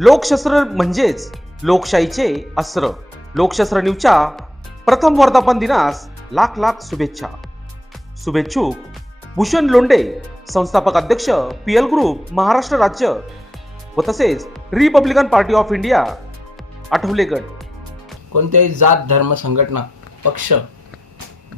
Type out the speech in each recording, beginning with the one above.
लोकशास्त्र म्हणजेच लोकशाहीचे अस्त्र. लोकशास्त्र न्यूजच्या प्रथम वर्धापन दिनास लाख लाख शुभेच्छा. शुभेच्छुक भूषण लोंढे, संस्थापक अध्यक्ष PL ग्रुप महाराष्ट्र राज्य व तसेच Republican party of India Athawale गट. कोणत्याही जात, धर्म, संघटना, पक्ष,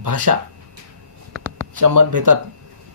भाषाच्या मतभेदात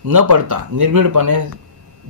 न पडता निर्भीडपणे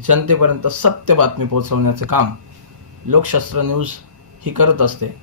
जनतेपर्यंत सत्य बातमी पोहोचवण्याचे काम लोकशास्त्र न्यूज ही करत असते.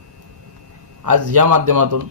आज या माध्यमातून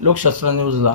लोकशास्त्र न्यूजच्या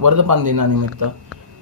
वर्धापन दिनानिमित्त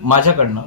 माझ्याकडनं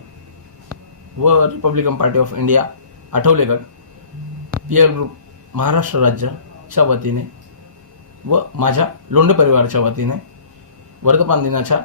व Republican party of India Athawale गट, PL ग्रुप महाराष्ट्र राज्याच्या वतीने व माझ्या लोंढे परिवाराच्या वतीने वर्धापन दिनाच्या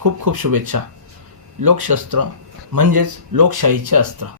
खूप खूप शुभेच्छा. लोकशास्त्र म्हणजेच लोकशाहीचे अस्त्र.